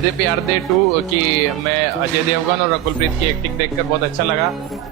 दे प्यार दे 2 कि मैं अजय देवगन और रकुल प्रीत की एक्टिंग देखकर बहुत अच्छा लगा।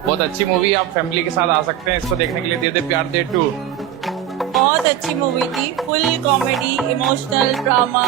बहुत अच्छी मूवी, आप फैमिली के साथ आ सकते हैं इसको देखने के लिए। दे प्यार दे 2 बहुत अच्छी मूवी थी, फुल कॉमेडी, इमोशनल ड्रामा।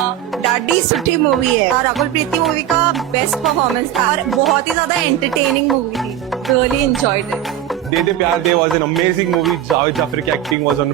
ॾाढी सुठी मूवी है और राहुल प्रीत की मूवी का बेस्ट परफॉर्मेंस था और बहुत ही ज्यादा एंटरटेनिंग मूवी थी। Really enjoyed it. De Pyaar De was an amazing movie. Javed Jafri की acting was on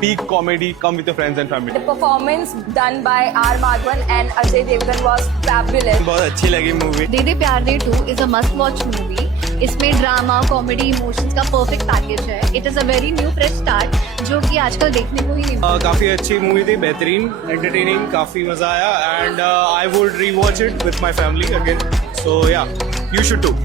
peak comedy. Come with your friends and family. The performance done by R. Madhavan and Ajay Devgan was fabulous. बहुत अच्छी लगी movie. They Pyaar they 2 is a must watch movie. इसमें drama, comedy, emotions का perfect package है। It is a very new fresh start जो कि आजकल देखने को ही नहीं काफी अच्छी मूवी थी, बेहतरीन, एंटरटेनिंग, काफी मजा आया and I would rewatch it with my family again. So yeah, you should to.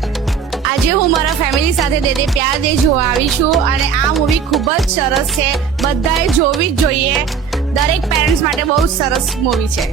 આજે હું મારા ફેમિલી સાથે દે પ્યાર દે જોવા આવી છું અને આ મૂવી ખૂબ જ સરસ છે, બધાએ જોવી જ જોઈએ. દરેક પેરેન્ટ્સ માટે બહુ સરસ મૂવી છે.